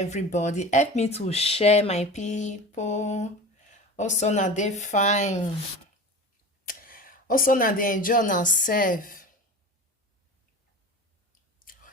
Everybody help me to share, my people. Also now they fine. Also now they enjoy yourself.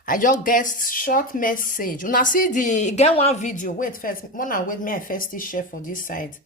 I just get short message. Una see the get one video. Wait first. When I wait, may I first share for this side.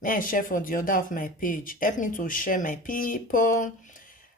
May I share for the other of my page. Help me to share, my people.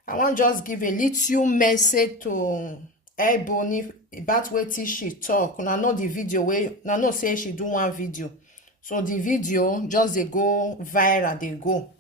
I want just give a little message to Ebony about wetin she talk. Una know the video wey una know say she do one video. So the video just dey go viral, dey go.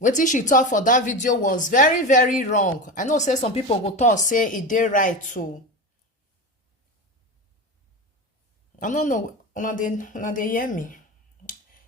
Wetin she talk for that video was very, very wrong. I know say some people go talk say e dey right too. I don't know. Una dey hear me?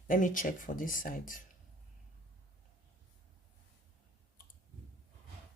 Let me check for this side.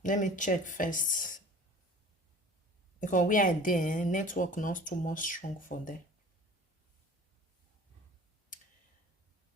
Let me check first. Because we are there, network not too much strong for them.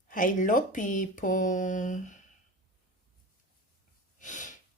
Hello, people.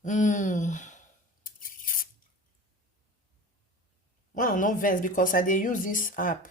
Well, I'm not vex because I dey use this app.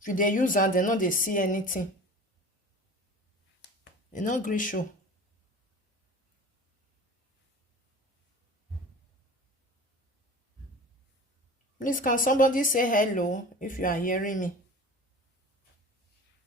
If you dey use am, they no dey see anything. They no gree show. Please, can somebody say hello if you are hearing me?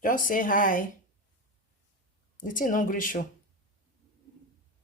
Just say hi. The thing no gree show.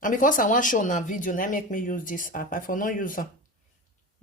And because I want show na video, now make me use this app. I for not use am.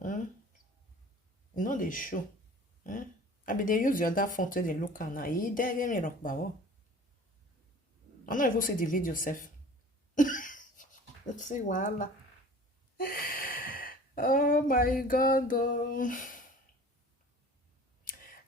You know they show. I be they use the other phone till they look and I there get me rock bawo. I'm not even see the video self. Let's see voila. Oh my God. Oh.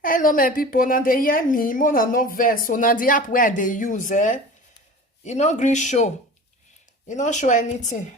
Hello, my people. Now they hear me. More than no verse. So now the app where they use, you know, green show. You don't show anything.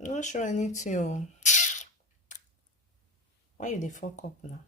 You don't show anything. Oh. Why you dey fuck up now?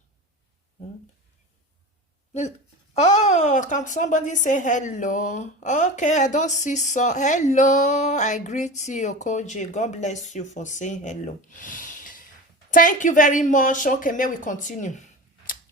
Oh, can somebody say hello? Okay, I don't see so. Hello, I greet you, Koji. God bless you for saying hello. Thank you very much. Okay, may we continue.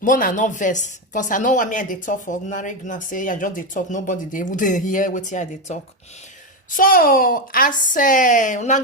More than not verse, because I know what me I dey talk for ordinary. Gonna say I just dey talk. Nobody dey would hear what I dey talk. So as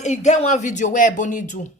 you get one video where Ebony do.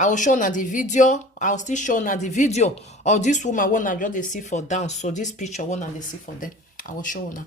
I will show na the video. I will still show na the video of this woman one I just dey see for dance. So this picture one I dey see for them. I will show now.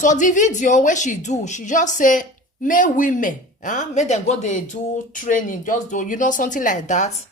So the video where she do, she just say, "May women, make them go they do training, just do something like that."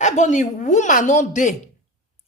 Ebony woman not dey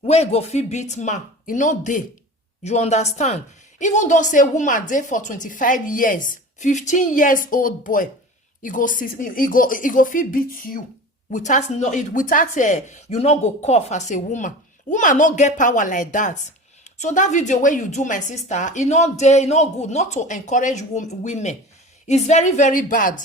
where go fit beat man, e not dey. You understand? Even though say woman dey for 25 years, 15 years old boy, he go fit beat you. Without you not go cough as a woman not get power like that. So that video where you do, my sister, it not good not to encourage women. It's very, very bad.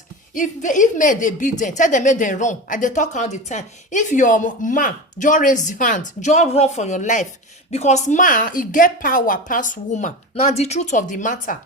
If men they beat them, tell them they wrong and they talk all the time. If your man just raise your hand, just run for your life, because man he get power past woman. Now the truth of the matter.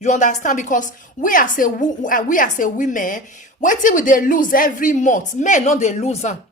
You understand? Because we as a women, wetin we dey lose every month, men no dey lose am.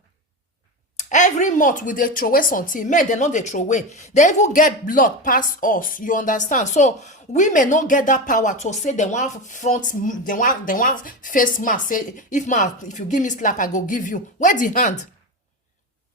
Every month we dey throw away something, men they no dey throw away. They even get blood past us. You understand? So women no get that power to say they want front, they want face mask. Say if you give me slap, I go give you. Where the hand?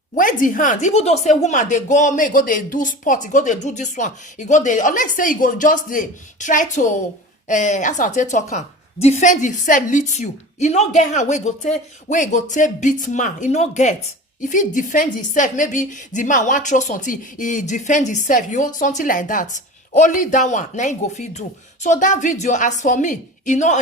Where the hand? Even though say woman they go, may go they do sport, you go they do this one, you go they, unless say you go just they try to as I talk defend himself, lead you. He not get hand where you go take beat man. He not get. If he defend himself, maybe the man want throw something, he defend himself, something like that. Only that one, now he go fit do. So that video, as for me, he not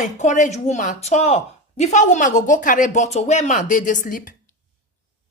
encourage woman at all. Before woman go carry bottle, where man they sleep.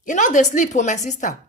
You know they sleep for my sister.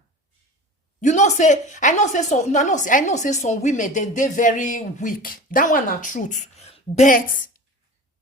You know say I know say some women they very weak. That one are truth. But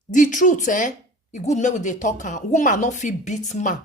the truth, it good me with the talk. Woman not feel beat man.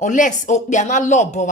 Unless they are not law but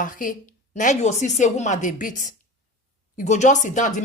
now you will see say woman they beat. You go just sit down, the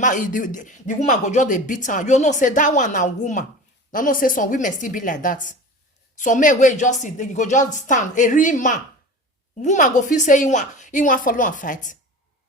woman go just dey beat am. You know say that one na woman. I know say some women still be like that. Some men wey just sit, you go just stand. A real man, woman go feel say he want follow and fight.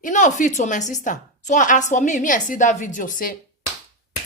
E no fit to my sister. So as for me, I see that video say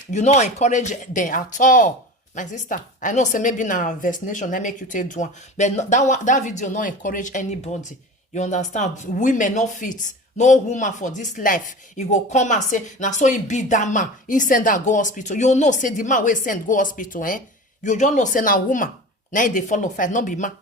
you no encourage them at all. My sister, I know say maybe na vaccination that make you take do one, but that video no encourage anybody. You understand? Women no fit. No woman for this life. He go come and say, na so he beat that man. He send her go hospital. You know say the man wey send go hospital, eh? You don't know say na woman. Now they follow fight. Not be man.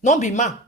Not be man.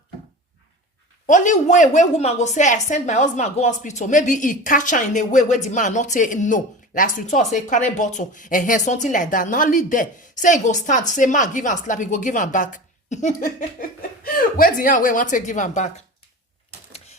Only way where woman go say, I send my husband go hospital. Maybe he catch her in a way where the man not say no. Last you talk, say carry bottle and hair, something like that. Not only there. Say he go stand, say man, give him slap, he go give him back. Where the young way want to give him back?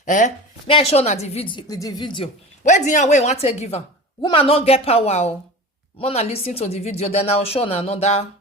Eh? May I show na the video. Where the young way want to give her? Woman not get power. Oh. Wanna listen to the video, then I'll show na another.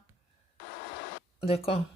They come.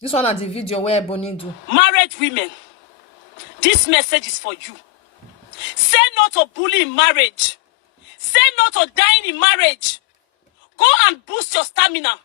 This one is the video where Ebony do. Married women, this message is for you. Say no to bullying in marriage. Say no to dying in marriage. Go and boost your stamina.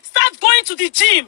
Start going to the gym.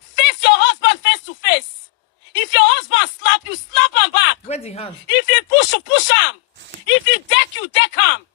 Face your husband face to face. If your husband slap you, slap him back. Where's the hand? If he push you, push him. If he deck you, deck him.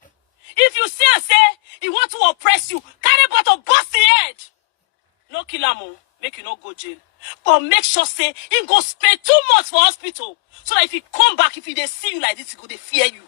If you see and say he want to oppress you, carry bottle, bust the head. No kill him, make you not go jail. But make sure say he go spend 2 months for hospital. So that if he come back, if he they see you like this, he go they fear you.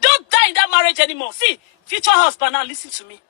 Don't die in that marriage anymore. See, future husband, now listen to me.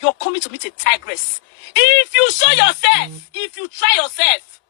You're coming to meet a tigress. If you show yourself, if you try yourself,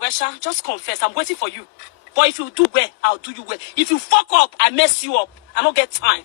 Wesha, just confess. I'm waiting for you. But if you do well, I'll do you well. If you fuck up, I mess you up. I don't get time.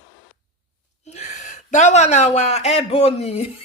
That one our Ebony.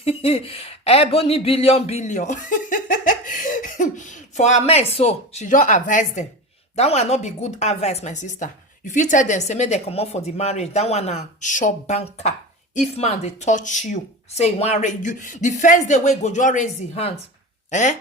Ebony billion. For her men, so she just advise them. That one not be good advice, my sister. If you tell them, say make they come up for the marriage, that one a shop banker. If man they touch you, say one raise you. The first day we go just raise the hand. Eh?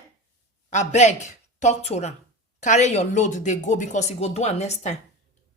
I beg, talk to her. Carry your load, they go because he go do it next time.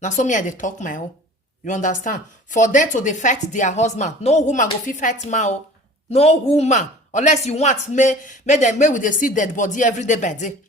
Now so me I they talk my own. You understand? For them to they fight their husband. No woman go fit fight man. No woman. Unless you want me with the see dead body every day by day.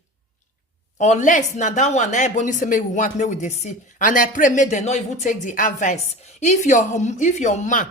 Unless na that one na Ebony say me we want me with the see. And I pray may they not even take the advice. If your man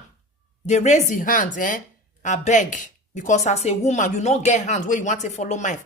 they raise the hands, I beg. Because as a woman, you not get hands where you want to follow man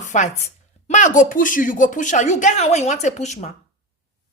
fight. Man go push you go push her. You get hand where you want to push man.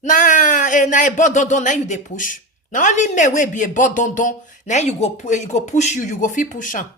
Na a bot don now you they push. Now only me will be a bot don now you go push you go fit push her.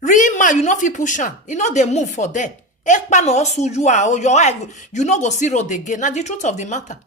Real man, you not fit push her. You know they move for there. Ekpa no also you are or your eye you not go see road again. Now the truth of the matter.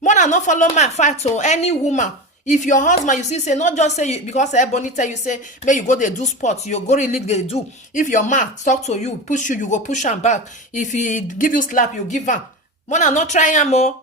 More than not follow man fight or any woman. If your husband, you see, say, not just say, because Ebony tell you, say, may you go there do sports, you go really they do. If your man talk to you, push you go push him back. If he give you slap, you give him. Man, I'm not trying more.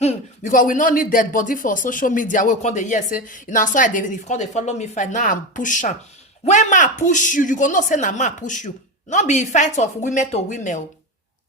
Because we don't need dead body for social media. We'll call the yes, say, now so if they follow me fight, now I'm pushing. When man push you, you go not say na man push you. Not be fight of women to women.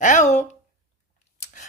As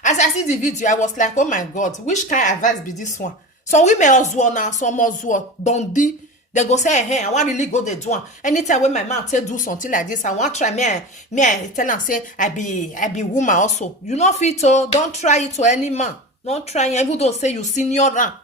I see the video, I was like, oh my God, which kind of advice be this one? Some women as well now, some as well don't be. They go say, hey, I want really go there do one. Anytime when my man tell do something like this, I want try me I tell and say I be woman also. You know fit to don't try it to any man. Don't try it. Even though say you senior rank.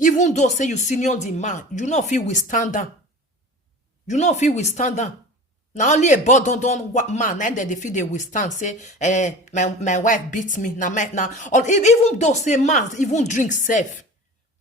Even though say you senior the man, you know fit withstand them. You know fit withstand them. Now only a boy don't man and then they feel they withstand say my wife beats me now or even though say man even drink safe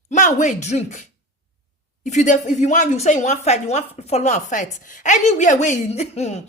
man way drink if you want you say you want fight you want follow and fight anywhere where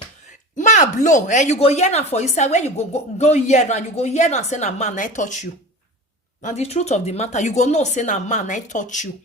man blow and you go hear now for inside where you go hear and you go hear and say na man I touch you. Now the truth of the matter you go know say na man I touch you.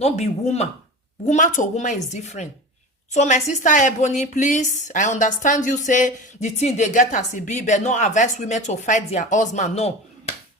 Not be woman to woman is different. So my sister Ebony, please, I understand you say the thing they get as it be, but not advise women to fight their husband. No,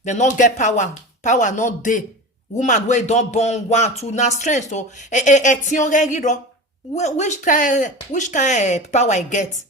they not get power. Power not there. Woman wey don't born 1, 2, now strength. So which kind power I get?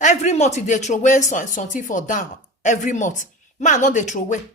Every month they throw away something for down. Every month, man not they throw away.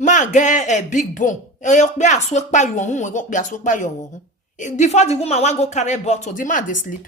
Man get a big bone. Be a sweat by your home, go be a sweat by your home. Before the woman want go carry bottle, the man they sleep.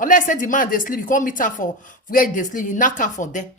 Unless say the man they sleep, you come meet her for where they sleep, you knock her for them.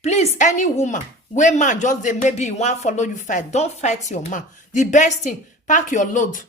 Please, any woman, where man just they maybe you want follow you fight, don't fight your man. The best thing, pack your load.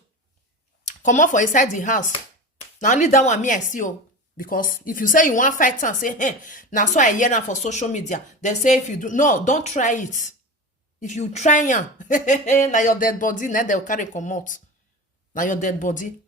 Come on for inside the house. Now only that one me I see you. Because if you say you want fight and say, hey, now so I hear that for social media. They say if you do, no, don't try it. If you try now your dead body, now they'll carry come out. Now your dead body.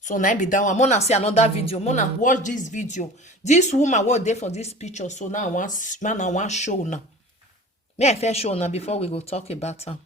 So now be that one. Mona see another video. Mona watch this video. This woman was there for this picture. So now I want show now. May I first show now before we go talk about her.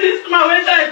This man, when I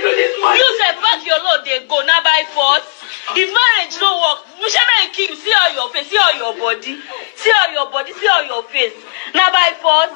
do this man. You say pack your load, they go now by force. If marriage no work, Mushaman King, see all your face, see all your body, see all your body, see all your face. Now by force.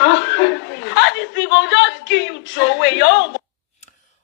All these people just kill you, throw away your own.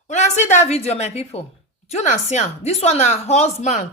When I see that video, my people, do you not see this one a husband?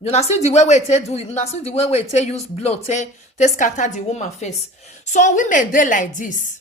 You not see the way we take do, you not see the way we take use blood, take scatter the woman face. So women they like this.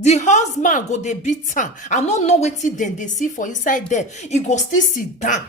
The husband go they beat her. I don't know what then they see for inside there. He go still sit down.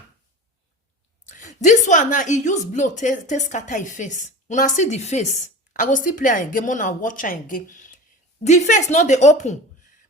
This one now he use blood to scatter his face. When I see the face, I go still play again. When I watch her again, the face not they open.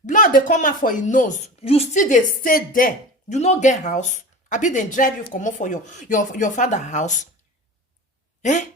Blood they come out for his nose. You still they stay there. You not get house. I be they drive you come up for your father house. Eh?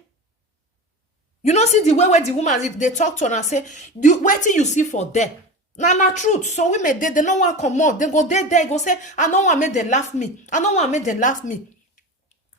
You don't see the way where the woman if they talk to her and say, wait till you see for there. Now truth. So women they don't want to come out. They go there, go say, I don't want to make them laugh me. I don't want to make them laugh me.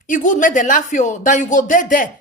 You good make them laugh you, then you go there.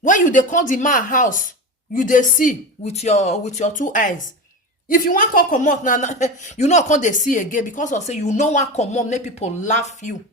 When you they come the man house, you they see with your 2 eyes. If you want to come out now, you not come they see again because of say you know what come out, make people laugh you.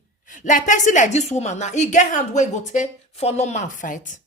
Like person like this woman now, he get hand where go take follow man fight.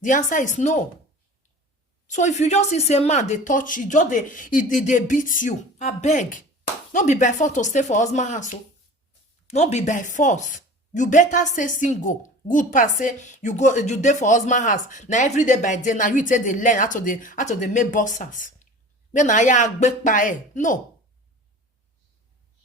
The answer is no. So if you just see say man, they touch you, just they beat you. I beg. Not be by force to stay for husband house. Not be by force. You better stay single. Good pass say you there for husband house. Now every day by day, now you take the learn out of the make bosses. Then I back by no.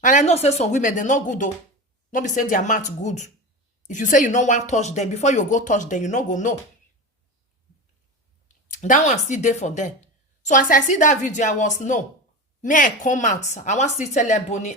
And I know say some women they're not good though. Not be saying their mouth good. If you say you don't want to touch them, before you go touch them, you not go no. That one still there for them. So as I see that video, I was no. May I come out? I want to tell Ebony,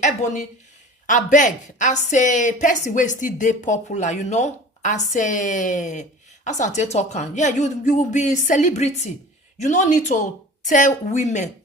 I beg, as a person where still dey popular, you know, as I talking, yeah, you will be celebrity. You don't need to tell women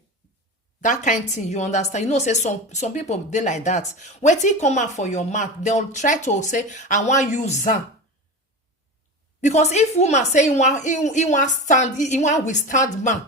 that kind of thing. You understand? You know, say some people they like that. When they come out for your mouth, they'll try to say, I want you Zan. Because if woman say he want withstand man,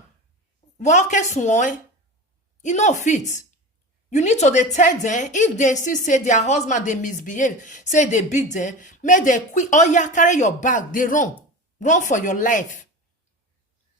well, guess what? You know fit. You need to tell them if they see say their husband they misbehave, say they beat them, make them quit. Oh yeah, carry your bag. They run for your life.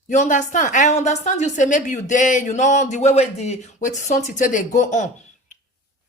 You understand? I understand. You say maybe you there. You know the way with something they go on.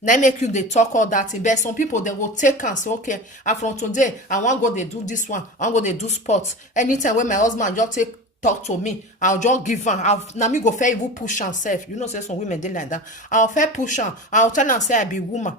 Now make you they talk all that. But some people they will take and say, okay, from today I want go they do this one. I want go they do sports. Anytime when my husband just talk to me, I'll just give her. Now me go fair even push and self. You know, say some women they like that. I'll fair push her. I'll tell and say I be woman.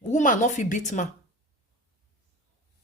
Woman not fit beat man.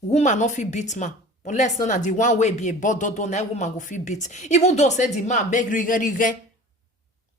Woman not fit beat man. Unless not the one way be a bododo, na woman go fit beat. Even though say the man beg riggen.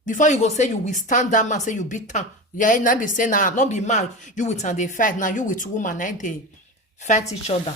Before you go say you withstand that man, say you beat him. Yeah, now be saying nah, not be man. You with and they fight. Now you with woman, now they fight each other.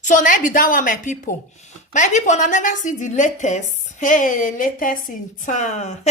So now be that one, my people. My people, I never see the latest. Hey, latest in town.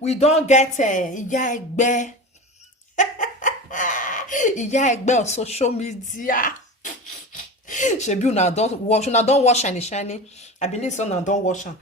We don't get Iyaegbe. Iyaegbe on social media. Shebi una don't wash shiny. I believe so una don't wash am.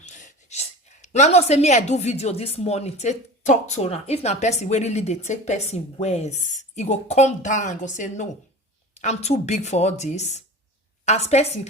Una know say me I do video this morning. Talk to her. If na person wey really they take person words, he go come down and go say no. I'm too big for all this. As person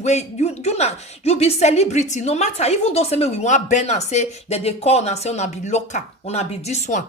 where you be celebrity no matter. Even though say we want Ben and say that they call and say una be local, una be this one.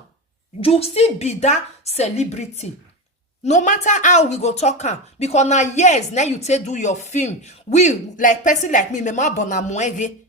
You still be that celebrity. No matter how we go talk am, because now years now you take do your film. We like person like me, mema bona moege.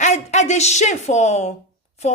I dey shame for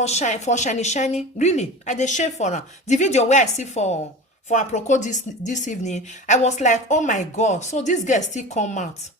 shiny. Really, I dey shame for her. The video where I see for Aproko this evening, I was like, oh my god. So this girl still come out.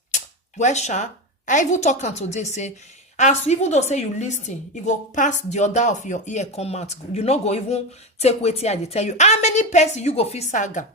Well, sha, I even talk am today say, as even though say you listen, you go pass the order of your ear come out. You not go even take wetin I dey tell you. How many person you go fit Saga?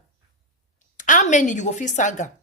How many you go fit Saga?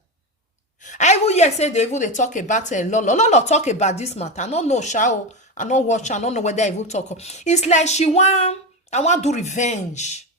I even hear say they talk about Lolo talk about this matter. I don't know, sha. I don't watch. I don't know whether I even talk. It's like I want do revenge.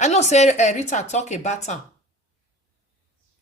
I know say Rita talk about her.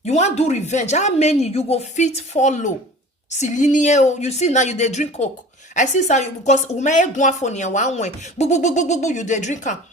You want do revenge? How many you go fit follow? Silinio, you see now you dey drink coke. I see you because umaye go for near one way. You dey drink am.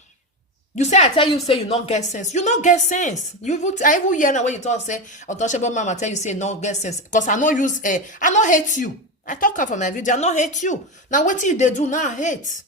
You say I tell you say you not get sense. You not get sense. I even hear now when you talk say untouchable mama tell you say not get sense because I not use I not hate you. I talk for my video. I not hate you. Now what you they do now hate.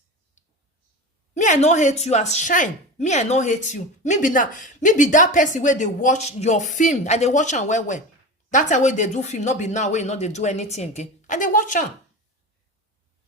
Me I not hate you as shine. Me I not hate you. Maybe that person where they watch your film and they watch am well. That's the way they do film, not be now where you know they do anything again. And they watch am.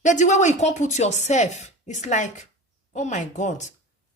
But the way where you can't put yourself, it's like, oh my God.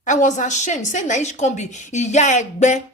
I was ashamed. Say Naish can be Iyaegbe.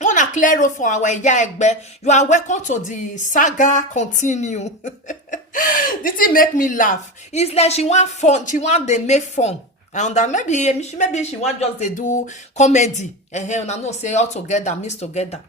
Wanna clear up for our Iyaegbe. You are welcome to the Saga continue. This thing make me laugh. It's like she want fun. She want they make fun. And maybe she want just they do comedy. And I know say all together, mix together.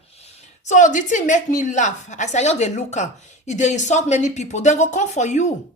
So the thing make me laugh. As I know they look at, if they insult many people, then go come for you.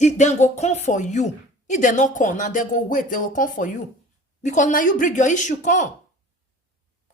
If they go come for you. If they not come, now they go wait, they will come for you. Because now you bring your issue, come.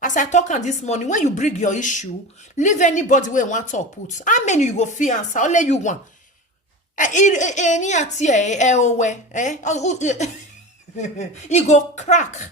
As I talk on this morning, when you bring your issue, leave anybody where you want to put. How many you go feel answer? Only you want. It go crack.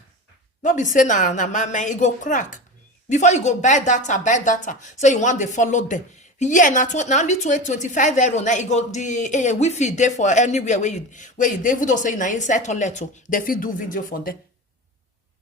Not be saying na mama, it go crack. Before you go buy data. So you want to follow them. Yeah, now only 25 euro. Now you go the Wi-Fi there for anywhere where you even though say na inside toilet, they fit do video for them.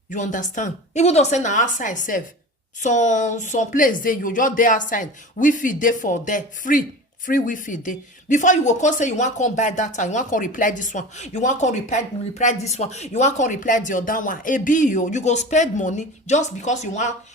You understand? Even though say na outside self, some place there you just there outside. Wi-Fi there for there free Wi-Fi there. Before you go come say you want come buy data, you want come reply this one, you want come reply this one, you want come reply the other one. You go spend money just because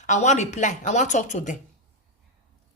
I want reply, I want talk to them.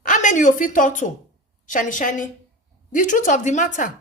How many you fit talk to? Shiny. The truth of the matter.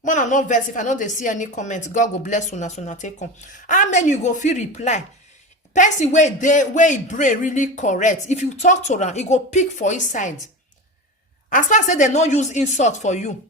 One and not verse. If I know they see any comments, God go bless you. So take come. How many you go fit reply? Person where brain really correct. If you talk to them, it go pick for his side. As far as say they not use insult for you.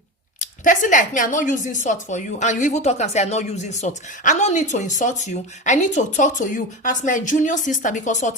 Person like me, I not use insult for you. And you even talk and say I not use insult. I don't need to insult you. I need to talk to you as my junior sister because you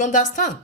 understand?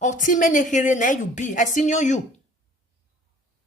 Or team now you be. I senior you.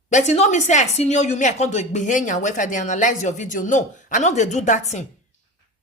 But you know me say I senior you, me I can't do it behind your if they analyze your video. No, I know they do that thing.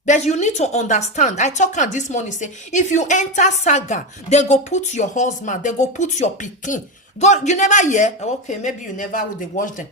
But you need to understand. I talk on this morning say if you enter Saga, they go put your husband, they go put your pikin. God, you never hear? Okay, maybe you never would they watch them.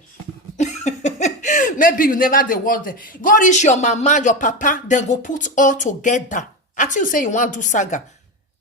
Maybe you never they watch them. God is your mama, your papa, then go put all together. Until you say you want to do Saga.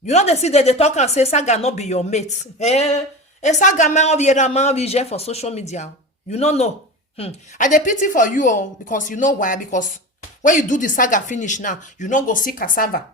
You know they see that they talk and say Saga not be your mate. Saga man be for social media. You don't know. And they pity for you because you know why? Because when you do the Saga finish now, you not go see cassava.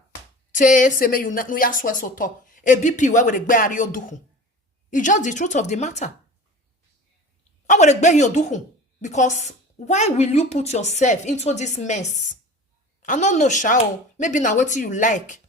Say me you no ya swear so talk. A BP where would the your duhu. It's just the truth of the matter. I would bear your duhu because why will you put yourself into this mess? I don't know, Shao. Maybe now what you like.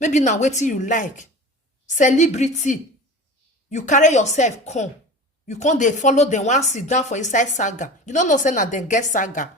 Maybe now what you like. Celebrity. You carry yourself, come. You can't they follow them one sit down for inside Saga. You don't know say now they get Saga.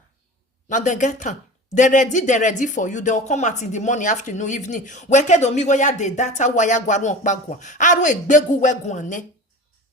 Now they get time. They're ready for you. They will come out in the morning, afternoon, evening. Weke do mi goya de data waya gwaru okpagwa. Aru egbegu wegwane.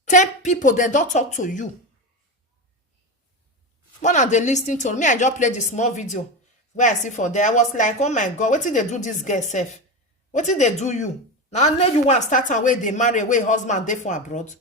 10 people they don't talk to you. One of they listening to me, I just played the small video where I see for there. I was like, oh my God, what did they do this girl self? What did they do you? Now let you want start and where they marry, where husband they for abroad.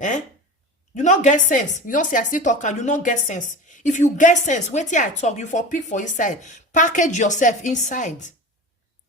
You don't get sense. You don't say I still talk and you don't get sense. If you get sense, wait till I talk, you for pick for inside. Package yourself inside.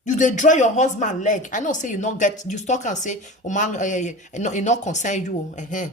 You dey draw your husband leg. I know say you not get, you talk and say, oh man, it not concern you. It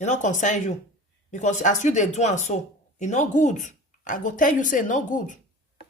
not concern you. Because as you dey do and so, it not good. I go tell you say it not good.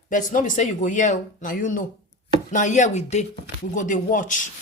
But it's not be say you go here. Now you know. Now here we go dey watch.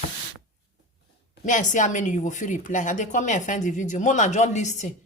Me I see how many you go feel reply. And they come here and find the video. More than just listen.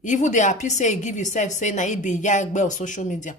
Even they happy say give yourself say na it be Iyaegbe or social media.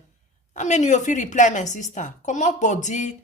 How many you feel reply, my sister? Come up body.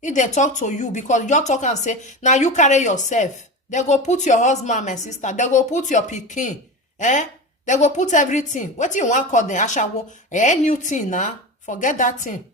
If they talk to you because you talk and say, now you carry yourself. They go put your husband, my sister. They go put your pikin. They go put everything. What you want call them? Ashawo. New thing now. Forget that thing.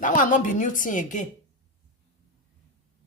That one not be new thing again.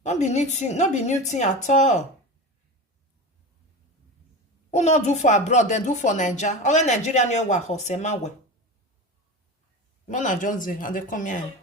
Not be new thing. Not be new thing at all. Who not do for abroad? They do for Nigeria. All Nigeria near wa hosema we. Mona just say, and they come here.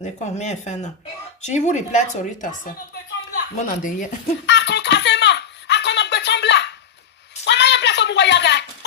They come here and find out. She even replied to Rita, sir. Mona de here. Why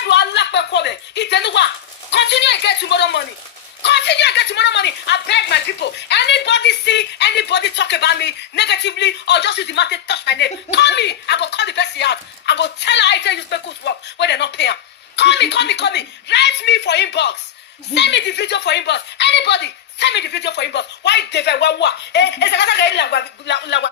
do I lack my comment? Continue and get tomorrow money. Continue and get tomorrow money. I beg my people. Anybody see anybody talk about me negatively or just use the market touch my name? Call me. I go call the person out. I go tell her I tell you make good work when they not pay her. Call me. Write me for inbox. Send me the video for inbox. Anybody, send me the video for inbox. Why David?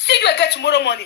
See you again tomorrow morning.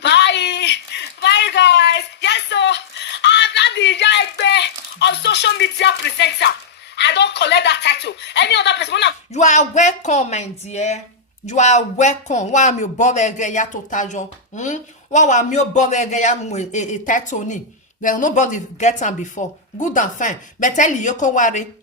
Bye. Bye, guys. Yes, so I'm not the Iyaegbe of social media presenter. I don't collect that title. Any other person? You are welcome, my dear. You are welcome. Why am you bothered ya totajo? Why am you bothered ya a title ni? Well, nobody get them before. Good and fine. But tell you, you worry.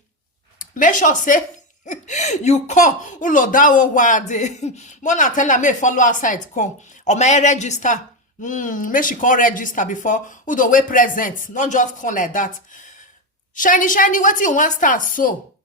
Make sure say you come. Ulo da o wade. Mona tell her me follow her side come. Or may register. Make she come register before. Udo way present. Not just come like that. Shiny, what you want start so?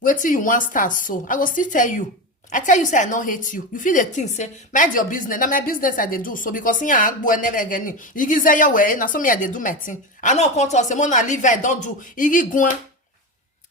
What you want start so? I will still tell you. I tell you say I not hate you. You feel the thing say mind your business. Now my business I dey do so because here I go never again. You give say your way. Now so me I dey do my thing. I know come to say mona leave I don't do. You go on.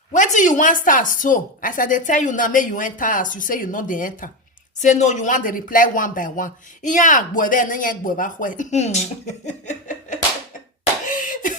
What you want start so? As I dey tell you now, may you enter as you say you know the enter. Say no, you want the reply one by one. Here I go there and then go back way.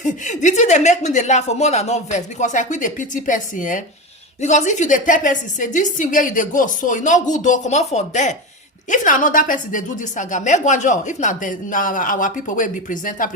Did you they make me they laugh for more than one verse because I quit the pity person, eh? Because if you the tell person say this thing where you they go so it not good though come out for there. If na another person they do this saga, me gwanjo. If na our people will be presenter.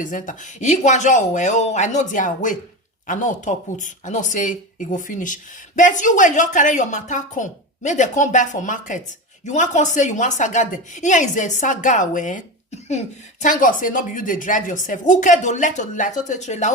He gwanjo well, I know their way. I know top put. I know say it go finish. But you when you carry your matter come, may they come back for market. You want come say you want saga there. Here is a saga where thank God say not be you they drive yourself. Who can do let the trailer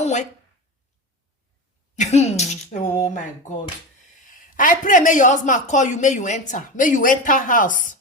oh my God. I pray may your husband call you, may you enter house.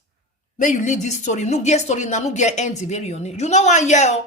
May you lead this story. No get story now, no get end very on it. You know 1 year.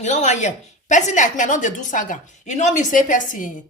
You know 1 year. Person like me, I know they do saga. You know me say person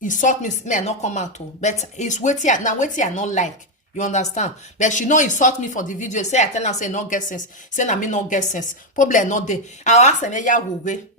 insult me, may I not come out. But it's waiting I not like. You understand? But she no insult me for the video. Say I tell her say no get sense. Say na me no get sense. Problem not there. I ask them, yeah, we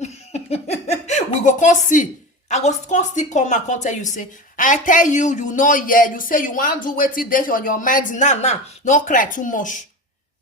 go come see. I go still come and come tell you say, I tell you, you know yeah. You say you want to do waiting there on your mind. Nah. Not cry too much.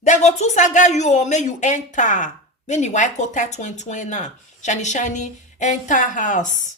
They go to saga you or may you enter. When you white coat 2020 now. Shiny, enter house.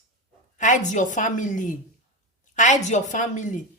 Hide your family.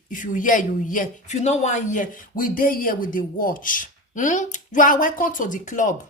If you hear, you hear. If you know 1 year, we dey here with the watch. You are welcome to the club.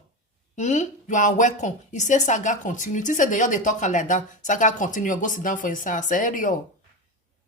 You are welcome. He says Saga continue. He said they talk like that. Saga continue. Go sit down for yourself. Serio.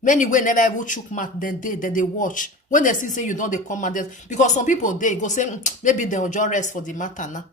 Many way never ever chook mouth. Then they watch. When they see say you don't they come and because some people they go say maybe they will just rest for the matter now.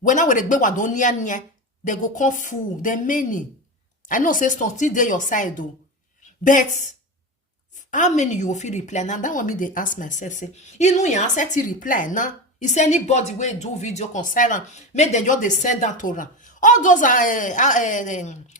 When I will be one don't near they go come fool. They many. I know say still there your side though. But how many you will feel reply now? That one me they ask myself say, you know you answer to reply now. Is anybody will do video concern make them just they send that to them. All those are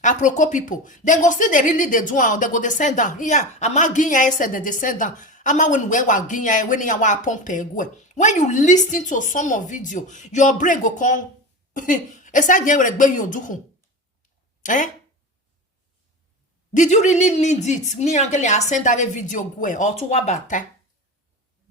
aproko people. They go see they really they do they go they send down. Yeah, I'm not getting I said that they send down. I'm not when we were getting when you are pump when you listen to some of video, your brain go come. It's like you do. Eh? Did you really need it? Ni angele I send that video go or to wabata.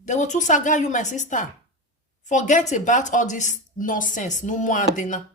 They will to Saga you, my sister. Forget about all this nonsense. No more adena.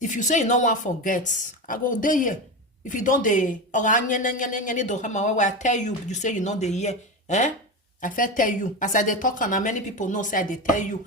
If you say you no one forget, I go there here. If you don't they or I tell you, you say you know the year. Eh? I first tell you. As I they talk and many people know say I they tell you.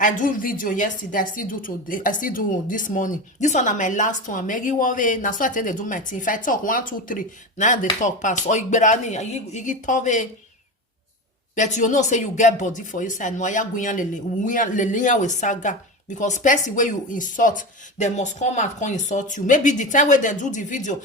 I do video yesterday, I still do today, I still do this morning. This one is my last one. Maybe worry. Now so I tell they do my thing. If I talk 1, 2, 3, now they talk pass. Or you get talk. But you know say you get body for inside. No ya going lele with Saga. Because person where you insult, they must come and come insult you. Maybe the time where they do the video,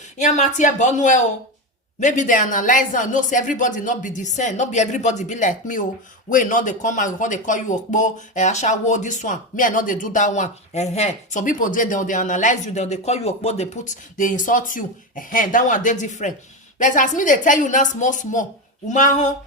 maybe they analyze and know say everybody not be the same, not be everybody be like me. Oh, wait, not they come and they call you Okbo, Ashawo, this one. Me, I know they do that one. Some people they analyze you, they call you Okbo, they insult you. That one they different. But as me, they tell you now small. Umaho,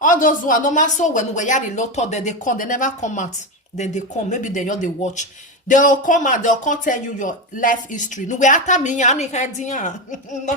all those who are normal so when we are in lot of they come, they never come out. Then they come, maybe they watch. They'll come and they'll come tell you your life history. No, we are me, not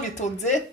be today.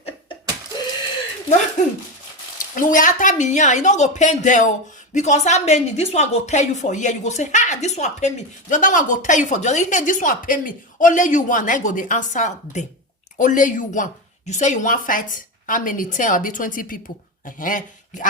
No, we are me, you don't go pay there because how many this one go tell you for a year. You go say, this one pay me. The other one go tell you for the other. Hey, this one pay me. Only you want. I go the answer them. Only you want. You say you want fight. How many 10 or be 20 people? I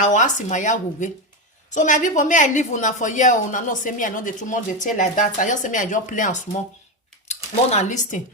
will ask him my way. So my people, me I live una for year una no say me I know the too much detail like that. I just say me I just play and small. More than listening.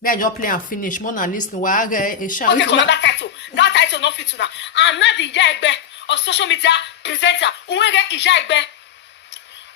Me I just play and finish. More than listening. Why a share? Okay, that title. That title not fit now. I'm not the Iyaegbe of social media presenter. Unwege Iyaegbe.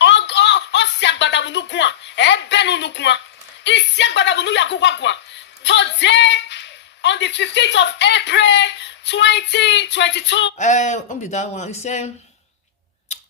O si agbada bunu gwan. Benu nu gwan. Isi agbada bunu ya gwa gwan. Today on the 15th of April 2022. Be that one. You say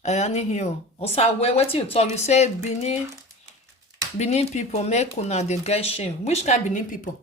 I need here. Also, what you talk? You say Benin people make una the get shame. Which kind Benin people?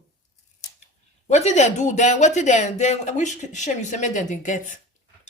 What did they do then? What did they which shame you say make them they get?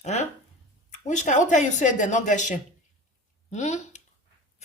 Huh? Which kind? What tell you say they not get shame? If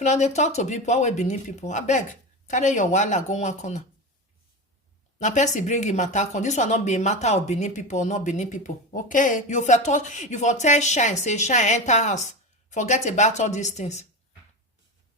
you they talk to people, always Benin people. I beg, carry your wala go one corner. Now, person bring him matter. This will not be a matter of Benin people or not Benin people. Okay, you for tell shine, say shine, enter house. Forget about all these things.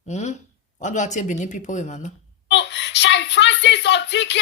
What do I tell Benin people, man? Shine Francis Odigie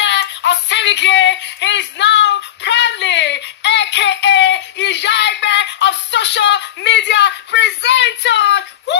of Senegal is now proudly, aka Iyaegbe of social media presenter. Woo!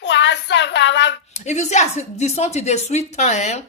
What's up, if you see as the something the sweet time,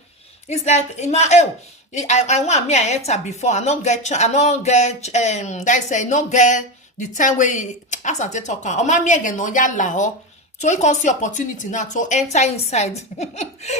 it's like I want me I enter before. I don't get that say I don't get the time where as I talk on my me again no yalla so you can see opportunity now to enter inside.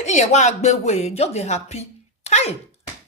In way just they happy. Hi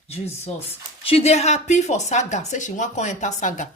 Jesus. She they happy for Saga. Say she want to enter Saga.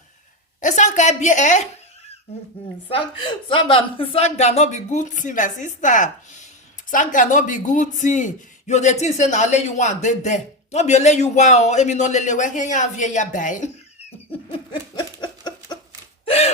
Saga be Saga not be good thing, my sister. Saga not be good thing. You the thing say now let you want there. Not be let you want or no lele we ya vie ya bai.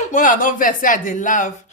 More I not vex I dey laugh.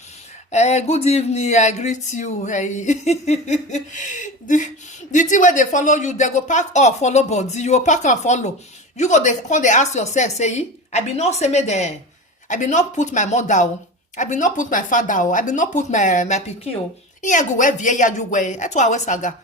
Good evening, I greet you. Hey. the thing where they follow you, they go pack or follow body. You go pack and follow. You go they come they ask yourself, say, I be not say me there. I be not put my mother. I be not put my father. I be not put my pikin. Here go where vie ya you way. That's why we Saga.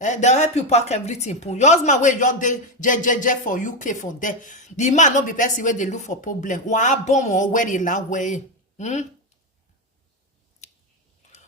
They'll help you pack everything. Your husband where you're there for UK for there. The man not be person where they look for problem. Why bomb or where they la way?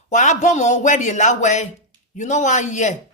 Why bomb or where they la way? You know 1 year.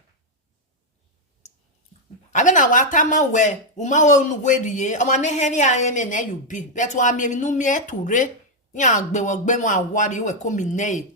I mean, I want time where Uma won't wait the year. I'm on a henny I am and you be. That's why I mean, no me to re. Young Bemo, what you were coming nay.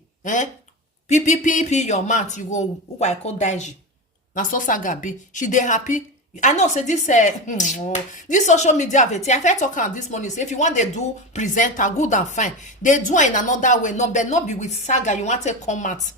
P your mouth, you go, who I call Daiji. Na so Saga be. She dey happy. I know say this this social media I first talk on this morning. Say if you want they do presenter good and fine. They do in another way. No, but not be with Saga. You want to come out.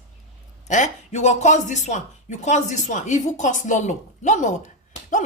You will cause this one. You cause this one. Even cause Lolo. Lolo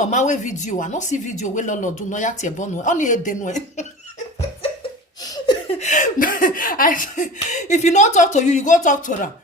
my way video. I not see video where Lolo do no yet your bone. Only a den way. If you not talk to you go talk to her.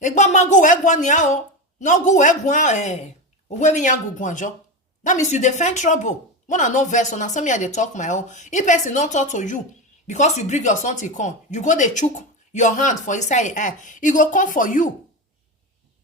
Egba mago egwa niao. No go egwa When me yan go gwanjo. That means you defend trouble. When I no verse on some me they talk my own. If person not talk to you because you bring your something come, you go they chook your hand for inside your eye. He go come for you.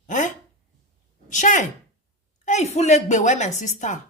Eh? Shine. Hey, full leg be where my sister.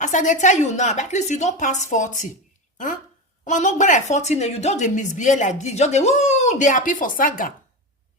As I dey tell you now, but at least you don't pass 40. Huh? I'm not better at 40 now. You don't they misbehave like this. Just they happy for Saga.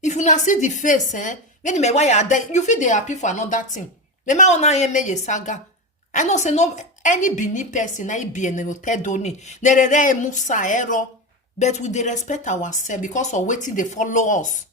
If you not see the face, when me why you feel they happy for another thing. Me ma ona yen me Saga. I know say no any bini person I be en hotel doni. Nerere musa error. But we dey respect ourselves because of waiting they follow us.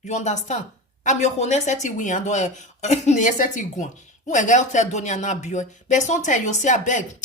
You understand? I'm your honest we and neseti gwan. When I tell Donia na bio. But sometimes you say I beg.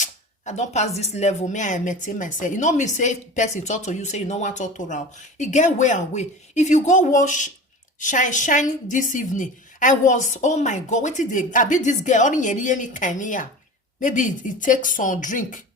I don't pass this level. Me I maintain myself. You know me say person talk to you say you don't want to talk to her. It get way and way. If you go wash shine this evening, I was oh my god. What did they? I be this girl only any kind here. Maybe it takes some drink.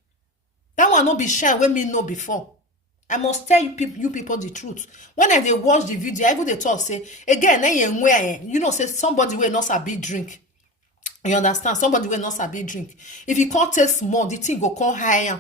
That one not be shine when me know before. I must tell you people the truth. When I they watch the video, I go they talk say again. You know say somebody will not sabi drink. You understand? Somebody will not sabi drink. If you can't taste more, the thing go come higher.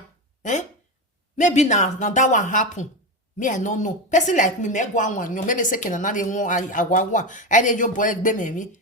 Maybe now that one happen. Me I don't know. Person like me go one. You maybe say can another one. I need your boy me.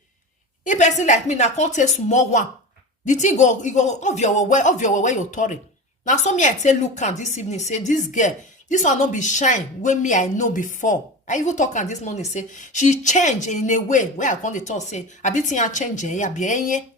If person like me now can't taste more one. The thing go of your way you tory. Now some me I tell Lucan this evening say this girl. This one not be shine when me I know before. I even talk on this morning say she change in a way where I can't talk say I be think I change ya be enye.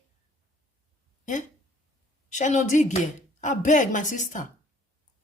She no Odigie. I beg my sister.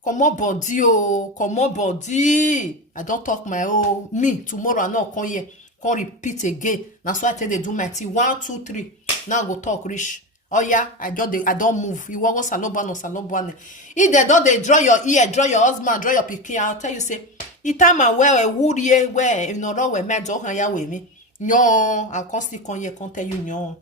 Come on body oh, come on body. I don't talk my own me tomorrow I not come here. Can't repeat again. That's why I tell they do my tea 1, 2, 3. Now go talk rich. Oh yeah, I don't move. You want salobwa no salobwa. If they don't they draw your ear, draw your husband, draw your pikin, I'll tell you say, it time I wear a wood ye where if no we met do hanya with me. No, I can't still come here, can't tell you no.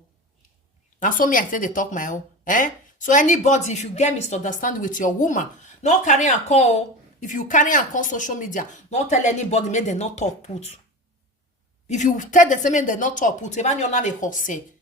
Now so me I say they talk my own. So anybody, if you get misunderstanding with your woman, not carry a call. If you carry a call social media, not tell anybody make they not talk put. If you tell the same they not talk put, even you not a horse say.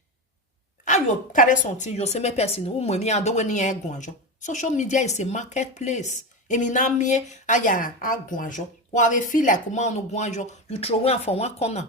And you carry something, you say me person who money and don't want social media is a marketplace. Emi na me aya agwanjo. Wa we feel like man no gwanjo, you throw one from one corner.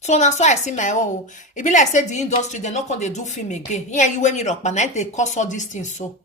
So that's why I see my own. It be like say the industry they not going they do film again. Yeah, you when you rock, but night they cause all these things so.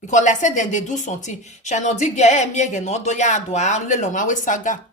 Because like I said then they do something. Shall Odigie me again no do ya do le lo ma we Saga.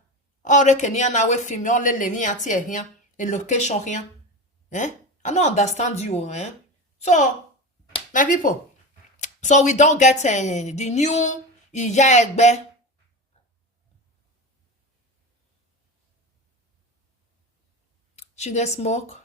Or rekenia na we film all le mi ati here. A location here. I don't understand you. So, my people. So we don't get the new Iyaegbe. She dey smoke.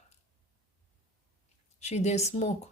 She dey smoke.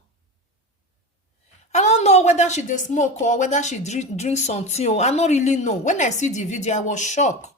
I don't know whether she dey smoke or whether she drink something. I don't really know. When I see the video, I was shocked.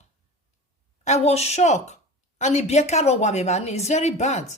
And it's very bad.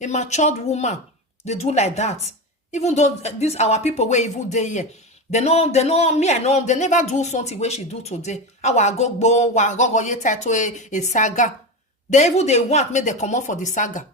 A matured woman, they do like that. Even though these our people were even there here. They know me, I know they never do something where she do today. Our go ye title a saga. They want me they come out for the saga.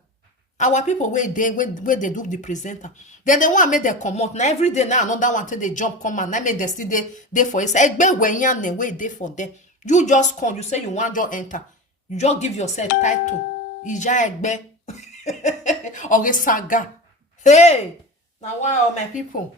Our people where they do the presenter. Then they want me they come out. Now every day now another one till they jump come and I make they still they for it. Egbe when you wait there for them. You just come, you say you want to enter. You just give yourself title. Iyaegbe. Or Saga. Hey! Now wow, my people.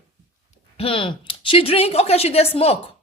She drink, okay, she dey smoke.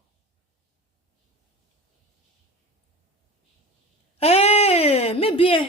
Hey, maybe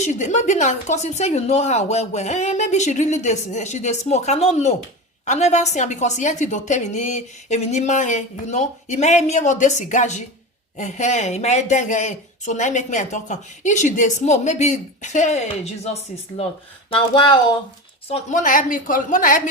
she did, maybe now because you say you know her well. Maybe she really she dey smoke. I don't know. I never see her because yet it don't tell me you know, it may me what this cigarji. It may deng so now make me a talk. If she dey smoke, maybe hey Jesus is Lord. Now wow. So when I help me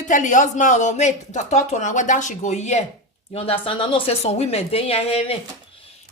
tell the husband or mate talk to her whether she go here. You understand? I know say some women they here.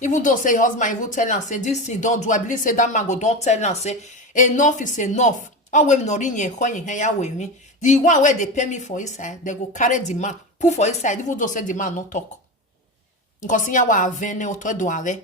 Even though say husband even tell her say this thing don't do. I believe say that man go don't tell her say enough is enough. All women not in here with me. The one where they pay me for his side, they go carry the man, put for his side, even though say the man not talk. Because here wa avene or to do ave.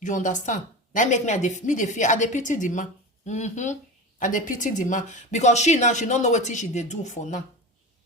You understand? That make me the fear, I pity the man. And they pity the man because she now she don't know what she they do for now.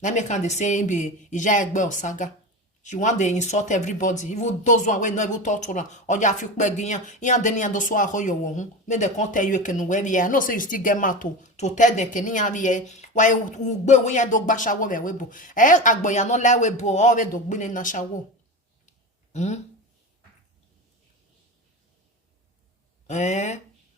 Now make can they say be Iyaegbe or Saga. She want they insult everybody, even those one when not even talk to her. Or you have you begging yan then yan those who your one. May they can't tell you can where we are. No say you still get mad to tell them can yan be why we when you dog basha wo webo. Agbo ya no lie webo or we dog bin na shawo.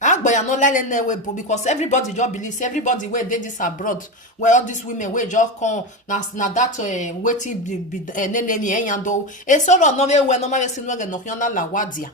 Agbo ya no lie na webo because everybody just believes everybody where they this abroad where all these women where just come na that waiting be nene ni enyando e so no we no ma se no ge no fiona la wadia.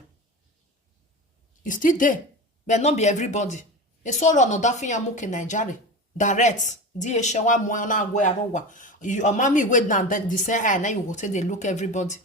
It's still there but not be everybody. E so no that fin amuke Nigeria direct di e shewa mo na agbo ya rowa you mama wait na the say I na you go say they look everybody.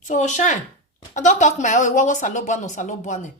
So shine I don't talk my own what was salobo no salobo ne.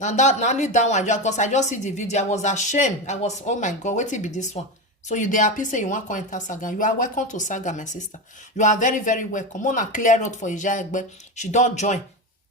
And that now only that one just because I just see the video, I was ashamed. I was, oh my God, wait till be this one. So you there happy say you want to enter Saga. You are welcome to Saga, my sister. You are very, very welcome. On a clear road for Iyaegbe. She don't join.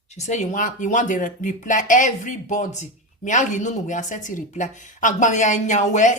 She say you want the reply everybody. Me agi no we accept the reply. Agba ya nyawe.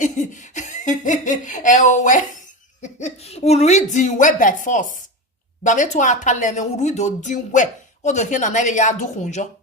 Ewe. Uru di we by force. Ba me to atale me uru do di we. O do here na na ya do kunjo.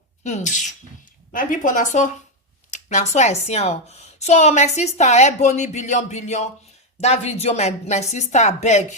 My people, now so I see her. So my sister Ebony billion. That video, my sister beg.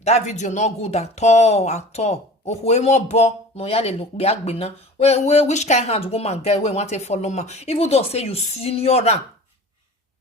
That video not good at all. Oh, we more bo no yale look be agbena. Which kind hand woman girl we want to follow ma. Even though say you senior,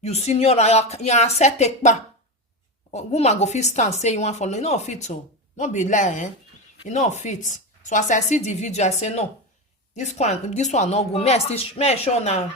you set take back. Woman go fit stand say you want follow. You know fit to. Not be lie, You know fit. So as I see the video, I say no. This one not good. May I show now.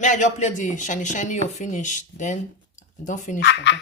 May I just play the shiny you finish. Then don't finish again.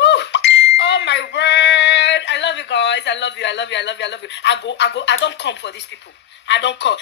Oh my word. I love you guys. I love you. I don't come for these people. I don't come.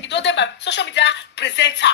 You don't have social media presenter.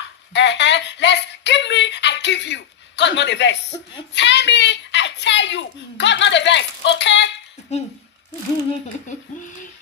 Let's give me, I give you. God not the best. Tell me, I tell you. God not the best. Okay?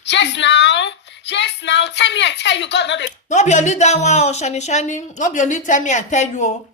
Just now, tell me I tell you, God not the. Not be only that one, shiny. Not be only tell me I tell you.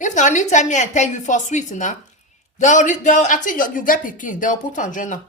If not only tell me I tell you for sweet now. They'll I think you get picking. They'll put on journal.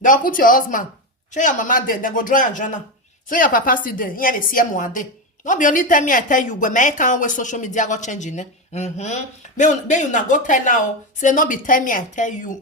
They'll put your husband. Show your mama there. They go draw your journal. So your papa still there. Yeah, they see him one day. Not be only tell me I tell you, but my can't wait social media go changing. May you not go tell her. Say not be tell me I tell you.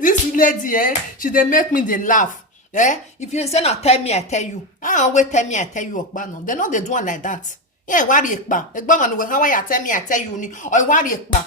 This lady, she dey make me dey laugh. If you say not tell me I tell you, wait tell me I tell you. No, they know they do one like that. Yeah, worry ekpa. Ekpa man go how you tell me I tell you ni. Or worry ekpa.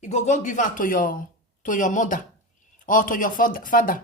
You go give her to your mother, or to your father,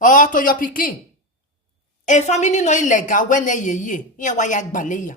or to your pikin. A family no illegal when ye. Yeah, why you gbale ya?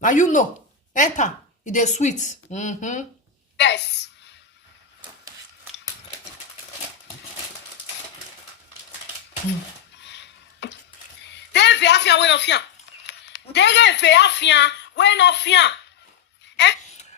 Now you know. Enter. It is sweet. Yes. Deve afia we no fian. Deve afia we no fian.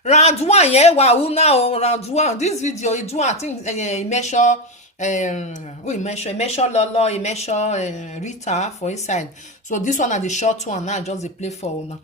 Round one, yeah, wow, now round one. This video, it do I think measure we measure Lolo, he measure Rita for inside. So this one are the short one now, just the play for now.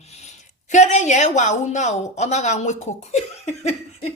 Here, yeah, wow, now on a we cook.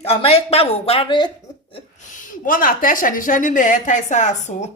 I make my worry. One attention is any me enter so.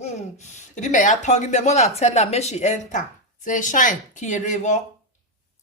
It may have tongue them one tell her make she enter. Say shine, Kirevo,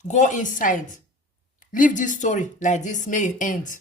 go inside. Leave this story like this may end.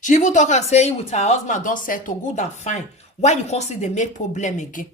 She even talk and say with her husband don't settle good and fine. Why you can't see the make problem again?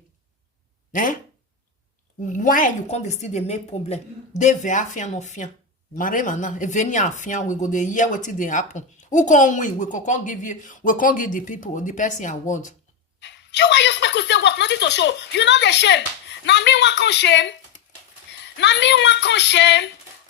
Why you can't see the make problem? They very fear no fear. Mare mana, if any fear we go the year what they happen. Who can win? We can't give you. We can't give the people the person award. You why you speak to say work nothing to show. You know the shame. Now me one con shame.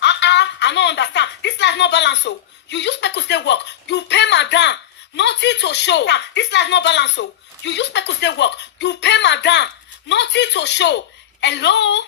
I don't understand. This life no balance. So you use people say work. You pay madam. Nothing to show. This life no balance. So You use Pecos Day work. You pay madam. Nothing to show. Hello?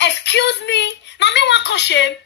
Excuse me. Now me want call shame.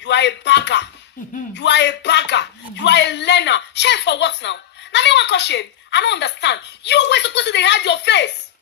You are a bagger. You are a bagger. You are a learner. Shame for what now? Now me want call shame. I don't understand. You were supposed to hide your face.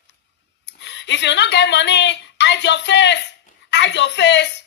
If you not get money, hide your face. Hide your face.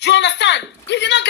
You understand? If you not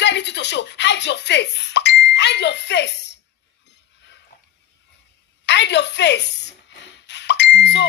get anything to show, hide your face. Hide your face. Hide your face. So,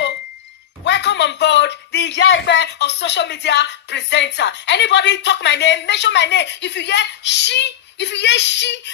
welcome on board the Iyaegbe of social media presenter. Anybody talk my name, mention my name. If you hear she,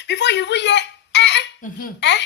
before you hear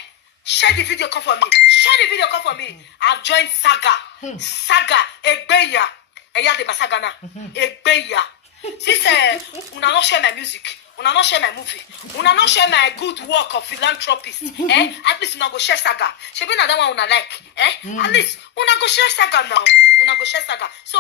share the video, come for me. Share the video, come for me. I've joined Saga. Saga, Egbeya. Eya de Basagana. Egbeya. Since una not share my music, una not share my movie, una not share my good work of philanthropist, at least una go share Saga. Shebi na that one una like, At least una go share Saga now. Una go share Saga. So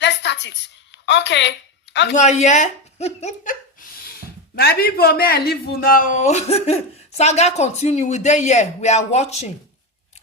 let's start it. Okay. No, yeah. My people, may I leave you now. Saga continue with the year. We are watching.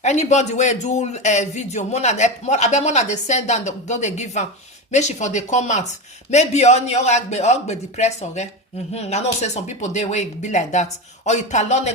Anybody will do a video, more than they send down, don't they give her. Make she for the comment. Maybe only Iyaegbe depressed, okay? I know say some people they will be like that. Or you talon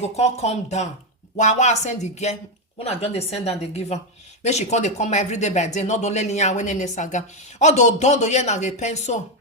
go calm down. Why send the girl? When I don't they send and they give her. Make she call the come every day by day. Not don't let me when any Saga. Although don't do na the pencil.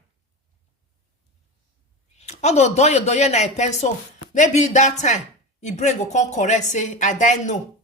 Although don't you na a pencil. Maybe that time he brain go come correct say I die no.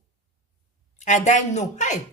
Hey.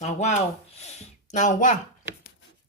Now wow. Now what?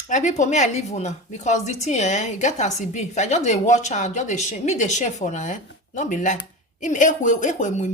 My people, may I leave una because the thing it get as it be. If I just dey watch her, just dey shame me, dey shame for her. Not be lie. Him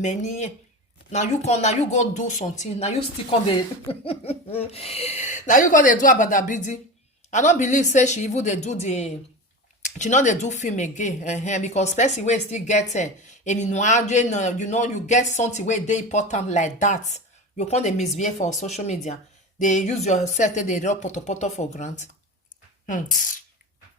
many. Now you come, now you go do something. Now you stick on the. Now you go dey do about that busy. I don't believe say she even dey do the. She know they do film again, because person wey still get you know you get something where they important like that. You can't misbehave for social media. They use your set, they drop poto for grant.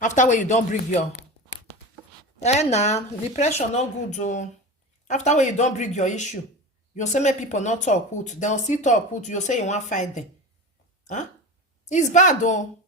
After when you don't bring your depression not good though. After when you don't bring your issue, you say make people not talk put, they'll still talk put, you say you want fight them. It's bad though.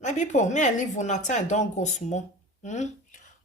My people, may I live on a time, don't go small.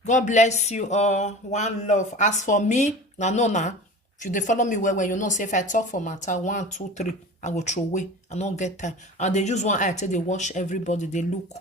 God bless you all. One love. As for me, now. If you dey follow me well, you know, say if I talk for matter 1, 2, 3, I go throw away. I don't get time. And they use one eye till they watch everybody. They look.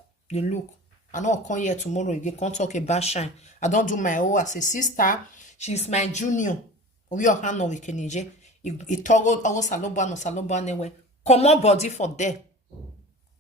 I don't come here tomorrow. You can't talk about shine. I don't do my own as a sister. She's my junior. We are hand we can It toggled all saloba anyway. Come on, body for there.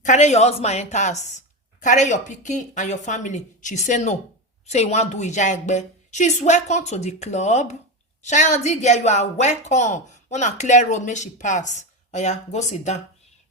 Carry your husband enter house. Carry your pikin and your family. She say no. Say you want to do Iyaegbe. She's welcome to the club. Odigie, you are welcome. Wanna clear road, make she pass. Oh yeah, go sit down.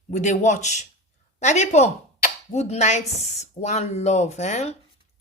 With the watch. My people, good night. One love,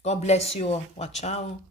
God bless you all. Watch out.